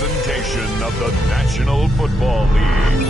presentation of the National Football League.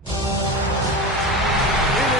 It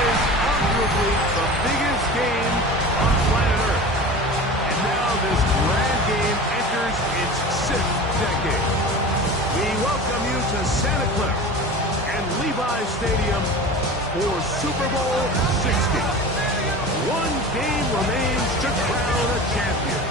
is arguably the biggest game on planet Earth. And now this grand game enters its 6th decade. We welcome you to Santa Clara and Levi's Stadium for Super Bowl 60. One game remains to crown a champion.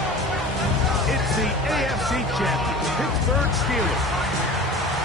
It's the AFC champions, Pittsburgh Steelers,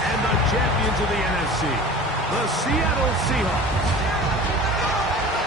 and the champions of the NFC, the Seattle Seahawks.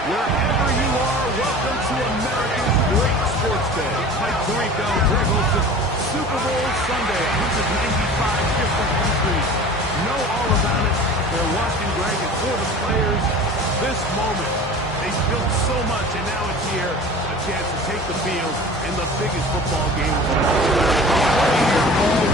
Wherever you are, welcome to America's great sports day. Mike Tirico, Greg Olson, Super Bowl Sunday, 195 different countries know all about it. They're watching Greg, and for the players, this moment. They've built so much, and now it's here. A chance to take the field in the biggest football game. All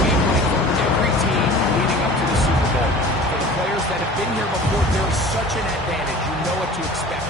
week from every team leading up to the Super Bowl. For the players that have been here before, there's such an advantage. You know what to expect.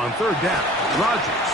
On third down, Rodgers.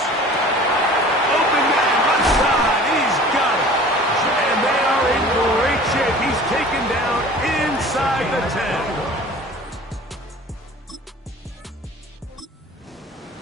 Open man, left side, he's got it. And they are in great shape. He's taken down inside the 10.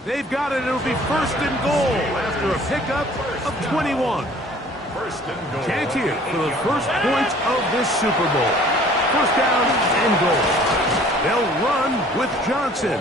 They've got it. It'll be first and goal after a pickup of 21. Chance here for the first points of this Super Bowl. First down and goal. They'll run with Johnson.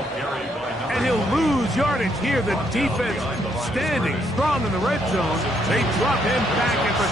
And he'll lose yardage here. The defense standing strong in the red zone. They drop him back at the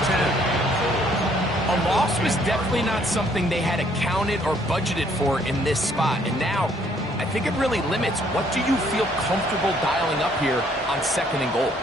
10. A loss was definitely not something they had accounted or budgeted for in this spot. And now, I think it really limits what do you feel comfortable dialing up here on second and goal.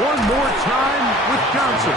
One more time with Johnson.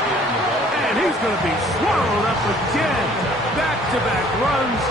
And he's going to be swallowed up again. Back-to-back runs,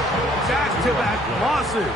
back-to-back losses.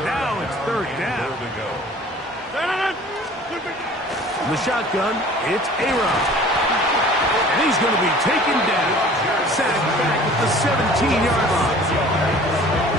Now it's third down. In the shotgun, it's A-Rod. And he's going to be taken down. Sacked back at the 17-yard line.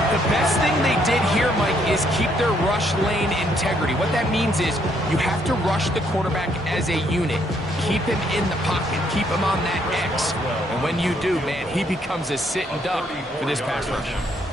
The best thing they did here, Mike, is keep their rush lane integrity. What that means is you have to rush the quarterback as a unit. Keep him in the pocket. Keep him on that X. And when you do, man, he becomes a sitting duck for this pass rush.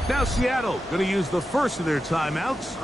Now Seattle going to use the first of their timeouts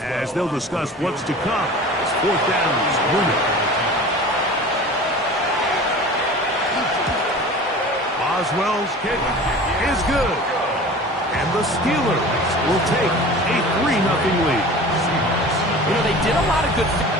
as they'll discuss what's to come as fourth down is winning. Boswell's kick is good. And the Steelers will take a 3-0 lead. You know, they did a lot of good things.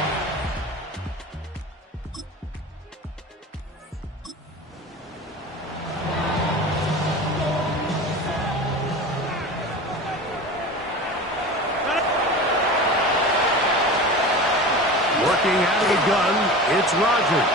Working out of the gun, it's Rodgers.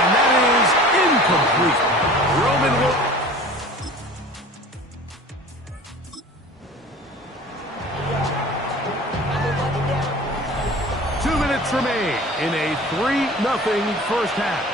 And that is incomplete. Roman will... 2 minutes remain in a 3-0 first half.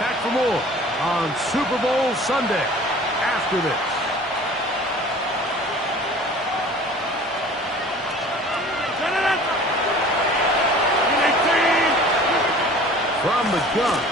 Back for more on Super Bowl Sunday after this. From the gun,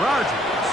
Rodgers.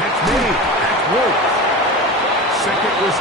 Catch made. That's Wolf. Second was...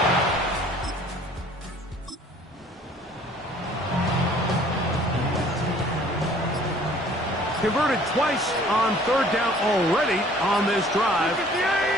Converted twice on third down already on this drive.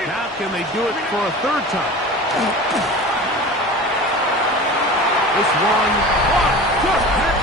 Now can they do it for a third time? This one... Good hit.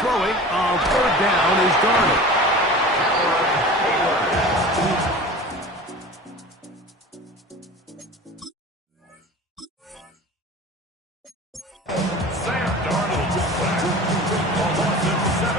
Throwing on third down is Garner. Sam Darnold on offensive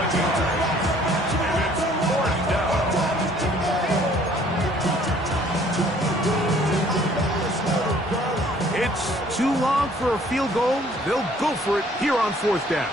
long for a field goal. They'll go for it here on 4th down.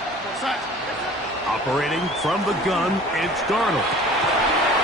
Operating from the gun, it's Darnold.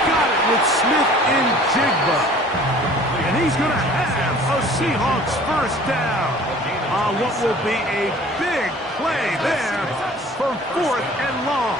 Got it with Smith in Jigba. And he's going to have a Seahawks first down on what will be a big play there for 4th and long.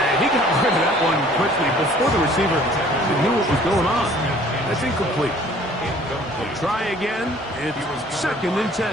And he got rid of that one quickly before the receiver knew what was going on. That's incomplete. We'll try again. It's 2nd and 10.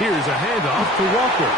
Here's a handoff to Walker.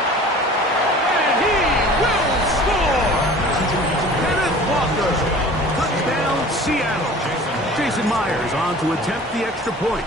And he will score! Kenneth Walker. Touchdown, Seattle. Jason Myers on to attempt the extra point.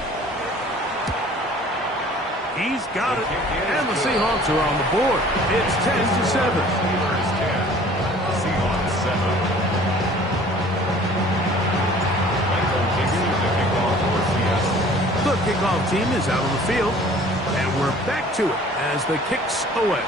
He's got it. And the Seahawks are on the board. It's 10-7. Seahawks 7. The kickoff team is out on the field, and we're back to it as the kick's away.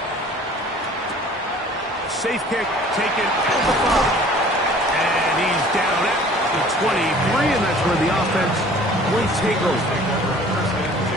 Safe kick taken at the 5. And he's down at the 23, and that's where the offense will take over.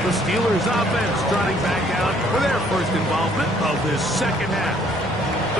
The Steelers offense trotting back out for their first involvement of this second half.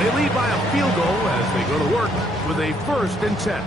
They lead by a field goal as they go to work with a 1st and 10.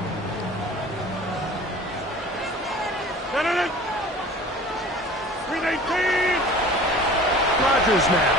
Rodgers now.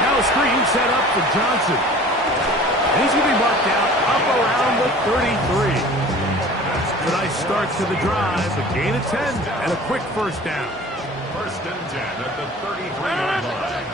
Now a screen set up for Johnson. And he's going to be marked out up around the 33. A nice start to the drive. A gain of 10 and a quick first down. 1st and 10 at the 33-yard line.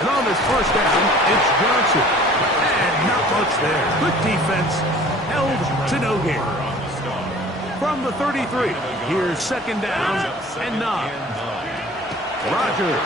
And on this first down, it's Johnson. And not much there. Good defense. Held to no gain. From the 33, here's 2nd down and 9. Rodgers.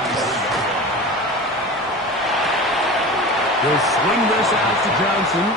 He'll swing this out to Johnson.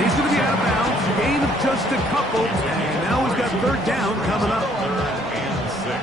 He's going to be out of bounds. Gain of just a couple. And now he's got 3rd down coming up. 3rd and 6.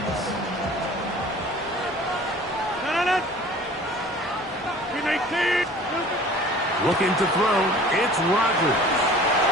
Looking to throw. It's Rodgers.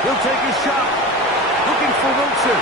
He'll take a shot. Looking for Wilson.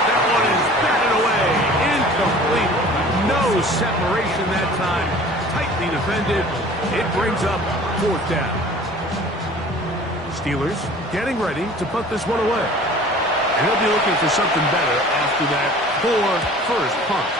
That one is batted away. Incomplete. No separation that time. Tightly defended. It brings up 4th down. Steelers getting ready to put this one away. And he'll be looking for something better after that poor first punt.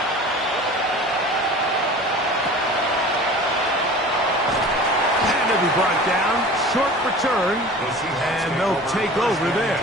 And they'll be brought down. Short return. And they'll take over there.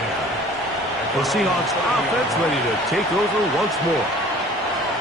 The Seahawks offense ready to take over once more.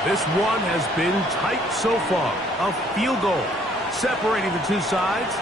This one has been tight so far. A field goal separating the two sides.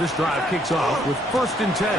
This drive kicks off with 1st and 10.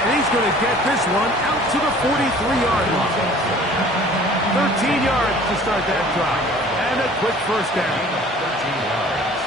And he's going to get this one out to the 43-yard line. 13 yards to start that drive. And a quick first down. 13 yards.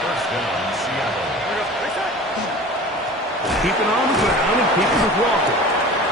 First down, Seattle. Keeping on the ground and keeping with Walker.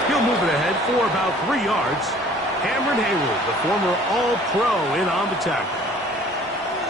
He'll move it ahead for about 3 yards. Cameron Hayward, the former All-Pro, in on the tackle.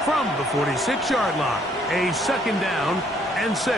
From the 46-yard line, a 2nd down and 6.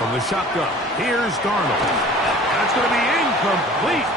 From the shotgun, here's Darnold. That's going to be incomplete.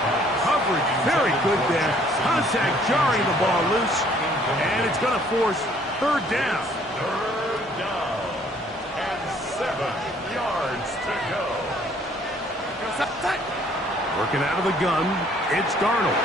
Coverage very good there. Contact jarring the ball loose. And it's going to force 3rd down. 3rd down. And 7 yards to go. Working out of the gun, it's Darnold.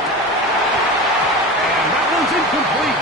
And that one's incomplete.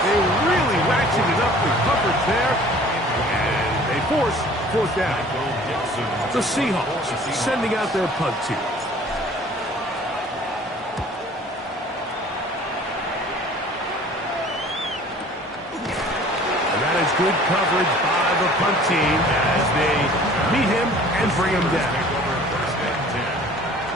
They really ratcheted it up the coverage there. And they force 4th down. The Seahawks sending out their punt team. And that is good coverage by the punt team as they meet him and bring him down.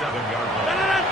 27-yard line.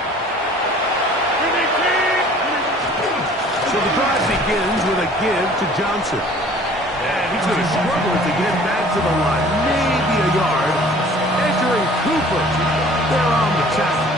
So the drive begins with a give to Johnson. And he's going to struggle to get back to the line. Maybe a yard. Entering Cooper. They're on the tackle.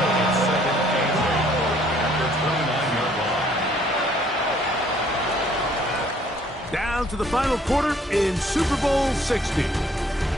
Down to the final quarter in Super Bowl 60.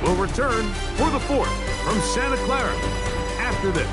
will return for the fourth from Santa Clara after this.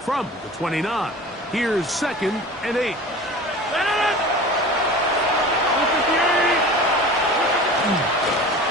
From the 29, here's 2nd and 8.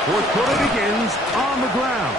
Fourth quarter begins on the ground.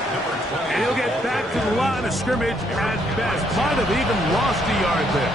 And he'll get back to the line of scrimmage at best. Might have even lost a yard there.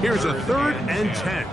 Here's a 3rd and 10.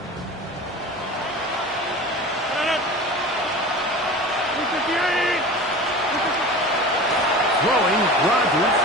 Throwing, Rodgers.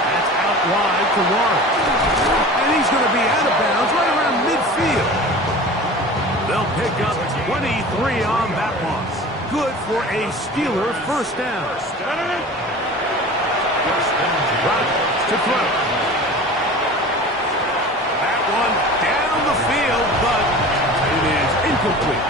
That's out wide to Warren. And he's going to be out of bounds right around midfield. They'll pick up 23 on that one. Good for a Steeler first down. Rodgers to throw. That one down the field, but it is incomplete.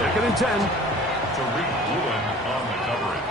2nd and 10. Tariq Woolen on the coverage.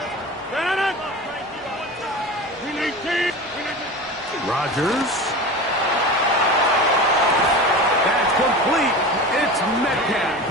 Rodgers. That's complete. It's Metcalf.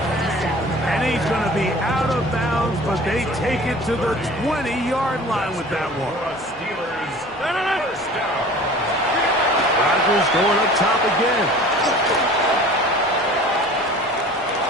And he's going to be out of bounds, but they take it to the 20-yard line with that one. Steelers first down. Rodgers going up top again.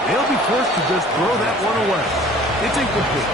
He'll be forced to just throw that one away. It's incomplete.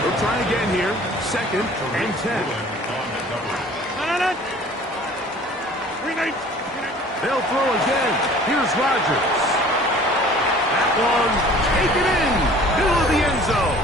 We'll try again here. 2nd and 10. They'll throw again. Here's Rodgers. That one taken in. Middle of the end zone.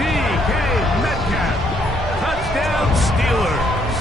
DK Metcalf. Touchdown Steelers.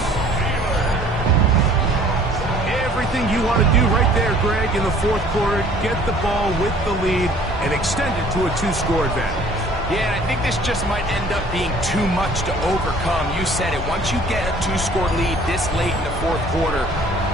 Everything you want to do right there, Greg, in the fourth quarter. Get the ball with the lead and extend it to a 2-score advantage. Yeah, and I think this just might end up being too much to overcome. You said it. Once you get a 2-score lead this late in the fourth quarter,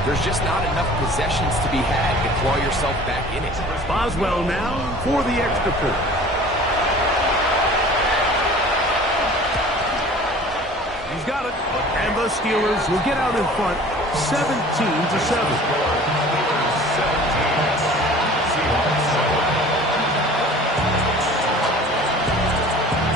there's just not enough possessions to be had to claw yourself back in it. Boswell now for the extra point. He's got it. And the Steelers will get out in front 17-7.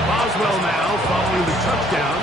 Boswell now following the touchdown.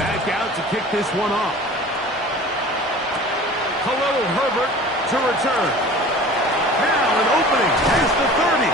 Back out to kick this one off. Khalil Herbert to return. Now an opening past the 30.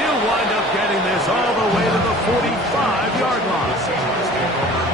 He'll wind up getting this all the way to the 45-yard line.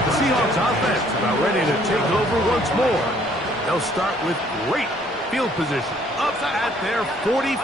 The Seahawks offense about ready to take over once more. They'll start with great field position up at their 45.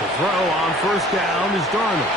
To throw on first down is Darnold.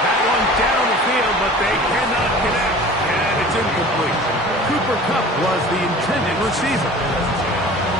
That one down the field, but they cannot connect. And it's incomplete. Cooper Kupp was the intended receiver.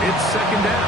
It's 2nd down.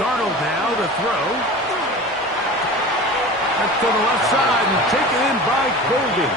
Darnold now to throw. That's to the left side and taken in by Golden.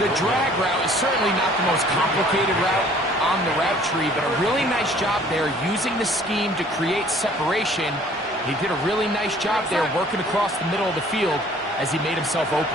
The drag route is certainly not the most complicated route on the route tree, but a really nice job there using the scheme to create separation. He did a really nice job there working across the middle of the field as he made himself open.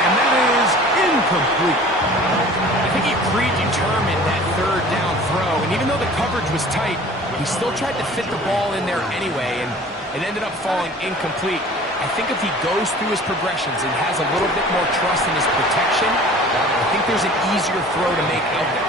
And that is incomplete. I think he predetermined that 3rd down throw, and even though the coverage was tight, he still tried to fit the ball in there anyway, and it ended up falling incomplete. I think if he goes through his progressions and has a little bit more trust in his protection, I think there's an easier throw to make out there.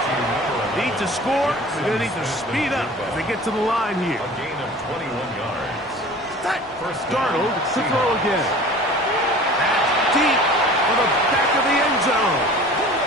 Need to score. They're going to need to speed up as they get to the line here. A gain of 21 yards. First Darnold to throw again. That's deep for the back of the end zone.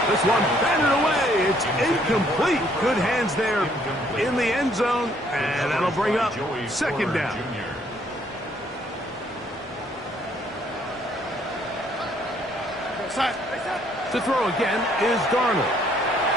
This one batted away. It's incomplete. Good hands there in the end zone, and that'll bring up 2nd down. To throw again is Darnold.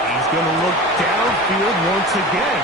He's going to look downfield once again.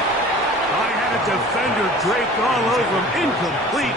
I had a defender draped all over him. Incomplete.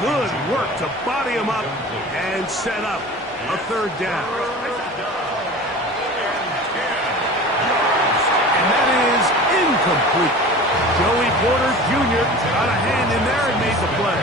Good work to body him up and set up a 3rd down. incomplete. Joey Porter Jr. got a hand in there and made the play.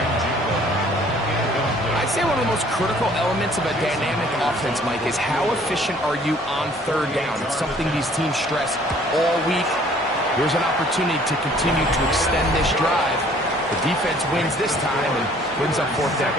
I'd say one of the most critical elements of a dynamic offense, Mike, is how efficient are you on third down. It's something these teams stress all week. Here's an opportunity to continue to extend this drive. The defense wins this time and brings up fourth down.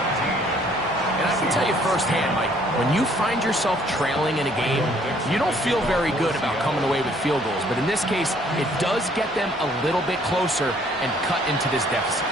And I can tell you firsthand, Mike, when you find yourself trailing in a game, you don't feel very good about coming away with field goals. But in this case, it does get them a little bit closer and cut into this deficit.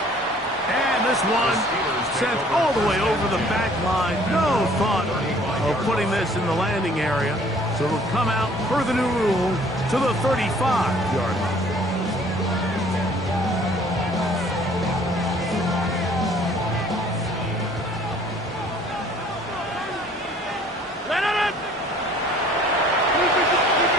And this one sent all the way over the back line. No thought of putting this in the landing area. So it'll come out per the new rule to the 35-yard line.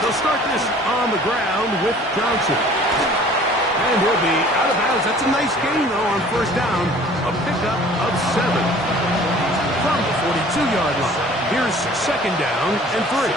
They'll start this on the ground with Johnson. And he'll be out of bounds. That's a nice gain, though, on first down. A pickup of 7 from the 42-yard line. Here's second down and 3.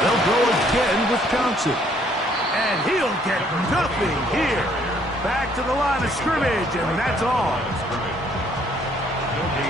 They'll go again with Johnson. And he'll get nothing here. Back to the line of scrimmage, and that's all.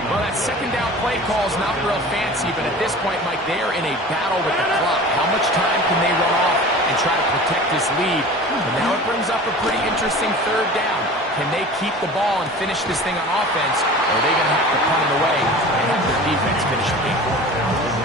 Well, that second down play call is not real fancy, but at this point, Mike, they're in a battle with the clock. How much time can they run off and try to protect this lead? And now it brings up a pretty interesting third down. Can they keep the ball and finish this thing on offense, or are they going to have to punt it away and have their defense finish the game?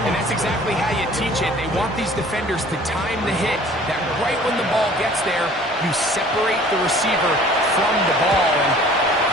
And that's exactly how you teach it. They want these defenders to time the hit, that right when the ball gets there, you separate the receiver from the ball. And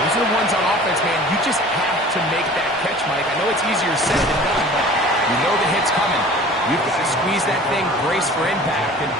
those are the ones on offense, man. You just have to make that catch, Mike. I know it's easier said than done, but you know the hit's coming. You've got to squeeze that thing, brace for impact, and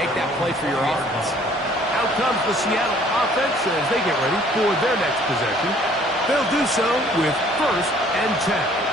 make that play for your offense. Out comes the Seattle offense as they get ready for their next possession. They'll do so with 1st and 10.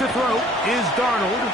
To throw is Darnold.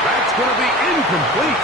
That's going to be incomplete.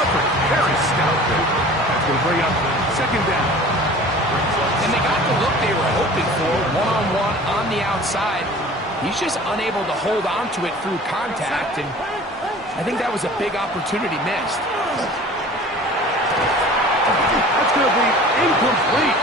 Upper, very stout there. That's going to bring up second down. And they got the look they were hoping for, one-on-one on the outside. He's just unable to hold on to it through contact, and I think that was a big opportunity missed. That's going to be incomplete.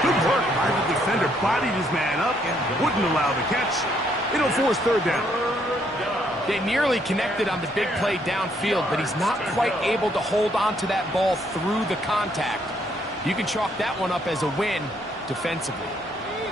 Good work by the defender. Bodied his man up and wouldn't allow the catch. It'll force third down. They nearly connected on the big play downfield, but he's not quite able to hold on to that ball through the contact. You can chalk that one up as a win defensively.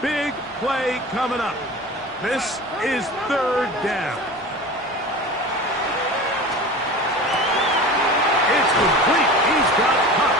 Big play coming up. This is third down. It's complete. He's got caught.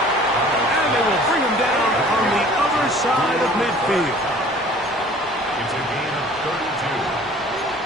And they will bring him down on the other side of midfield. It's a gain of 32.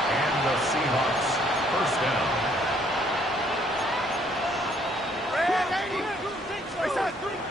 And the Seahawks, first down.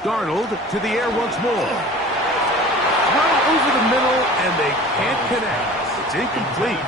Darnold to the air once more. Throw over the middle, and they can't connect. It's incomplete.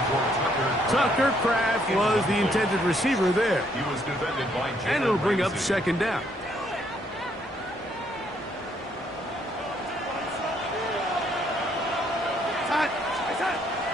Tucker Kraft was the intended receiver there. He was defended by Jalen And it'll bring up Ramsey. second down.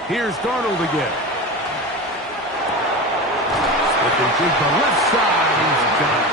Here's Darnold again. Looking to the left side. He's got it.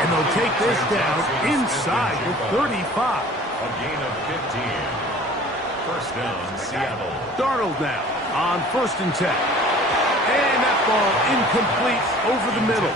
And they'll take this down inside the 35. A gain of 15. First down, Seattle. Darnold now on 1st and 10. And that ball incomplete over the middle.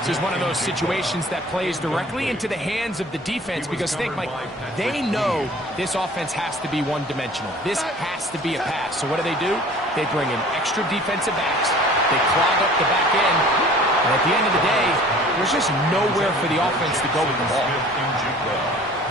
This is one of those situations that plays directly into the hands of the defense because think, Mike, they know this offense has to be one-dimensional. This has to be a pass. So what do? They bring in extra defensive backs. They clog up the back end. And at the end of the day, there's just nowhere for the offense to go with the ball.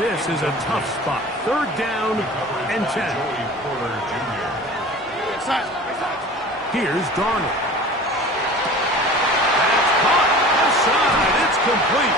This is a tough spot. Third down and 10. Here's Darnold. That's caught. Left side. It's complete.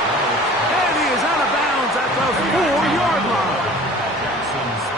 And he is out of bounds at the 4-yard line.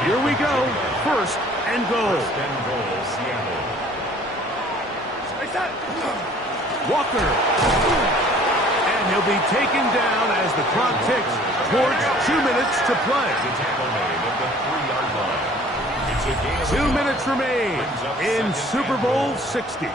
Here we go. 1st and goal. First and goal, Seattle. Walker. And he'll be taken down as the clock ticks towards 2 minutes to play. The tackle made at the 3-yard line. It's a game 2 minutes remain in Super Bowl 60.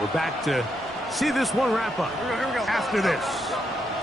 We're back to see this one wrap up. After this,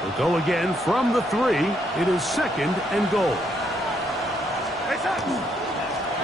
we'll go again from the 3. It is second and goal.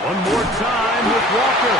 One more time with Walker.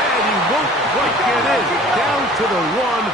And he won't quite get in. Down to the 1,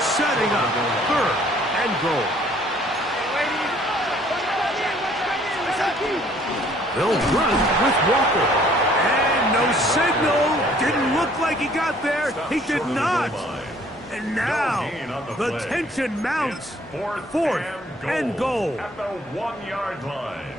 setting up third and goal. They'll run with Walker. And no signal. Didn't look like he got there. He did not. And now the tension mounts. Fourth and goal. At the 1-yard line.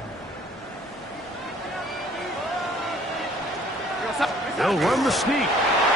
They'll run the sneak.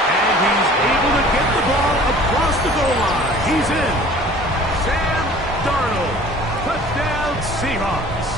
And he's able to get the ball across the goal line. He's in. Sam Darnold. Touchdown Seahawks.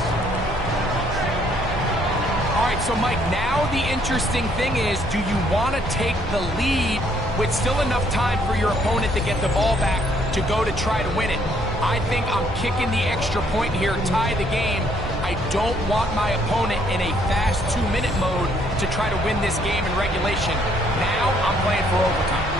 All right, so Mike, now the interesting thing is, do you want to take the lead with still enough time for your opponent to get the ball back to go to try to win it? I think I'm kicking the extra point here, tie the game. I don't want my opponent in a fast 2-minute mode to try to win this game in regulation. Now I'm playing for overtime.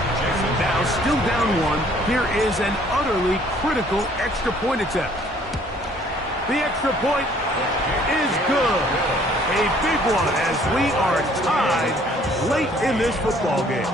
Now still down 1. Here is an utterly critical extra point attempt. The extra point is good. A big one as we are tied late in this football game.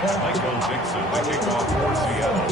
Michael Dixon, the kickoff for Seattle.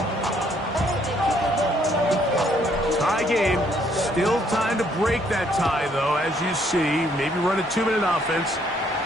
Tie game. Still time to break that tie, though, as you see. Maybe run a 2-minute offense.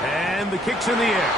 And the kick's in the air.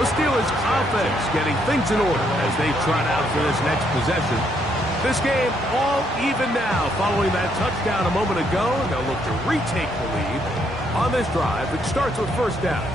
The Steelers offense getting things in order as they trot out for this next possession. This game all even now following that touchdown a moment ago. They'll look to retake the lead on this drive, which starts with first down.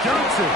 Johnson.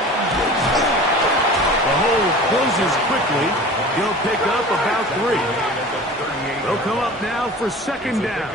The hole closes quickly. He'll pick up about 3. They'll come up now for second down.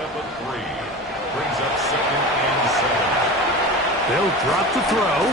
Brings up second and 7. They'll drop to throw.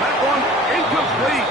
That one incomplete.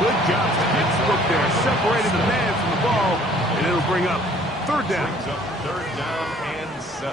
Good job to Pittsburgh there. Separated the man from the ball, and it'll bring up third down. Brings up third down and 7.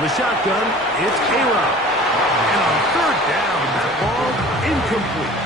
The shotgun, it's A-Rob. And on third down, that ball incomplete.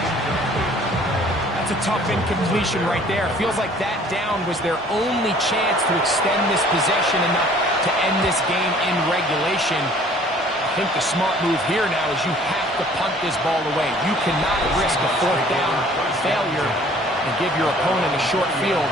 That's a tough incompletion right there. Feels like that down was their only chance to extend this possession enough to end this game in regulation. I think the smart move here now is you have to punt this ball away. You cannot risk a fourth down failure and give your opponent a short field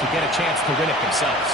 to get a chance to win it themselves.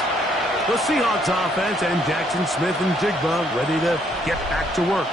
The Seahawks offense and Jackson Smith and Jigba ready to get back to work.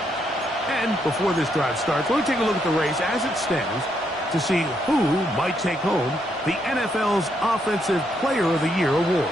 And before this drive starts, let me take a look at the race as it stands to see who might take home the NFL's Offensive Player of the Year award.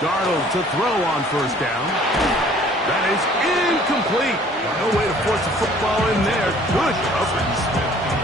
Darnold to throw on first down. That is incomplete. No way to force the football in there. Good coverage.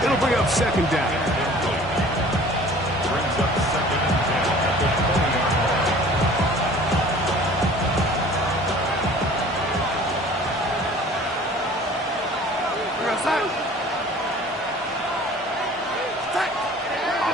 It'll bring up second down. Brings up second and 10 at the 20-yard line.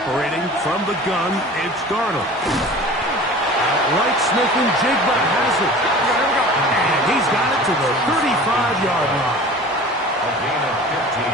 Operating from the gun, it's Darnold. Outright Smith and Jigba has it. And he's got it to the 35-yard line. A gain of 15.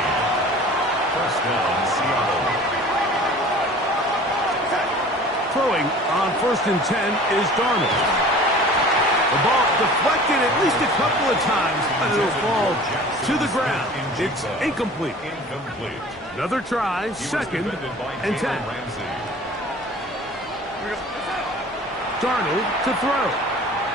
First down, Seattle. Throwing on first and 10 is Darnold. The ball deflected at least a couple of times, but it'll fall to the ground. It's incomplete. Another try, second and 10. Darnold to throw.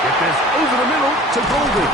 Get this over the middle to Golden.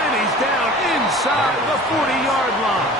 And he's down inside the 40-yard line.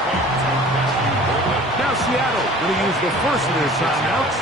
Now Seattle going to use the first of their timeouts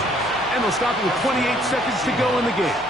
And they'll stop it with 28 seconds to go in the game.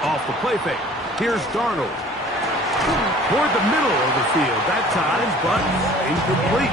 Off the play fake. Here's Darnold. Toward the middle of the field that time, but incomplete.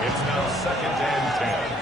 It's now 2nd and 10.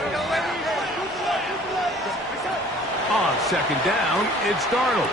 On 2nd down, it's Darnold.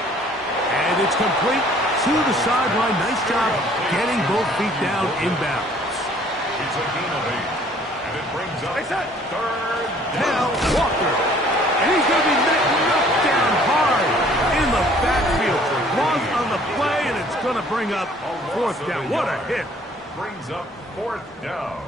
And it's complete to the sideline. Nice job getting both feet down inbounds. It's a gain of 8. And it brings up 3rd Now down. Walker. And he's going to be knocked down hard in the backfield. Long on the play, and it's going to bring up 4th down. What a hit. Brings up 4th down.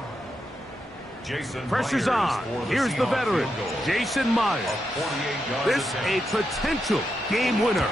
Jason Pressure's Myers on. for Here's the Seahawks veteran, field goal. Jason Myers. A 48-yard This a attempt. potential game winner.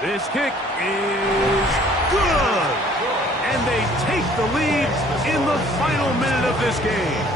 This kick is good. And they take the lead in the final minute of this game.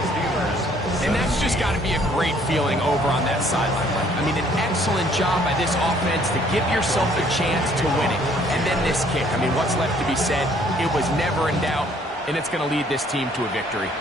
And that's just got to be a great feeling over on that sideline. I mean, an excellent job by this offense to give yourself a chance to win it. And then this kick. I mean, what's left to be said? It was never in doubt, and it's going to lead this team to a victory.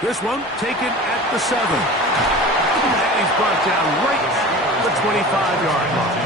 This one taken at the 7. And he's brought down right at the 25-yard line.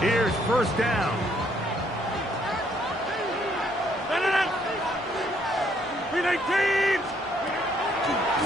Here's 1st down.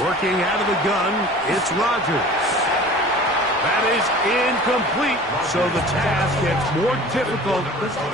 Working out of the gun, it's Rodgers. That is incomplete, so the task gets more difficult.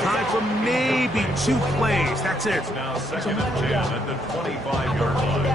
Time for maybe 2 plays. That's it. It's now 2nd and 10 at the 25-yard line.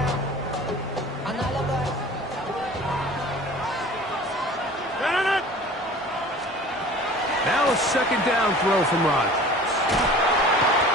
Now a 2nd down throw from Rodgers.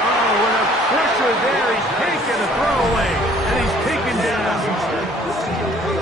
Oh, with a pressure there, he's taking a throwaway, and he's taken down.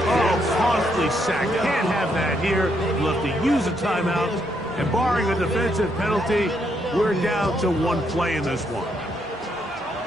Oh, costly sack. Can't have that here. We'll have to use a timeout, and barring a defensive penalty, we're down to 1 play in this one.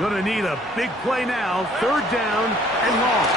Gonna need a big play now. 3rd down and long.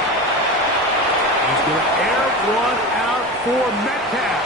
He's gonna air one out for Metcalf.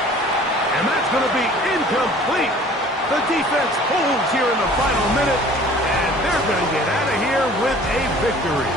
And that's going to be incomplete. The defense holds here in the final minute, and they're going to get out of here with a victory.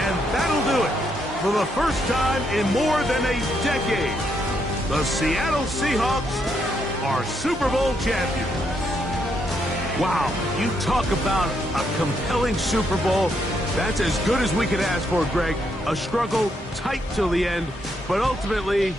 And that'll do it. For the first time in more than a decade, the Seattle Seahawks are Super Bowl champions. Wow, you talk about a compelling Super Bowl. That's as good as we could ask for, Greg. A struggle tight till the end, but ultimately,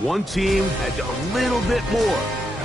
one team had a little bit more.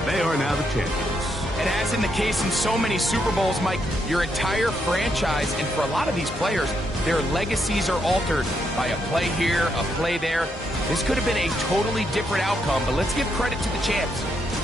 They are now the champions. And as in the case in so many Super Bowls, Mike, your entire franchise, and for a lot of these players, their legacies are altered by a play here, a play there. This could have been a totally different outcome, but let's give credit to the champs.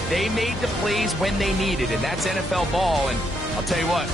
They made the plays when they needed, and that's NFL ball, and I'll tell you what,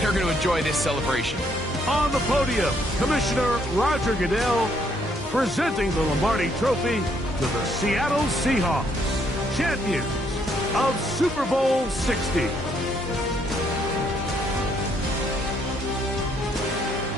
they're going to enjoy this celebration. On the podium, Commissioner Roger Goodell presenting the Lombardi Trophy to the Seattle Seahawks, champions of Super Bowl 60.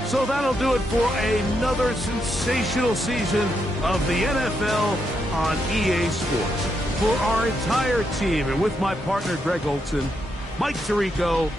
So that'll do it for another sensational season of the NFL on EA Sports. For our entire team and with my partner Greg Olson, Mike Tirico,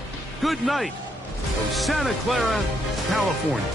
good night from Santa Clara, California.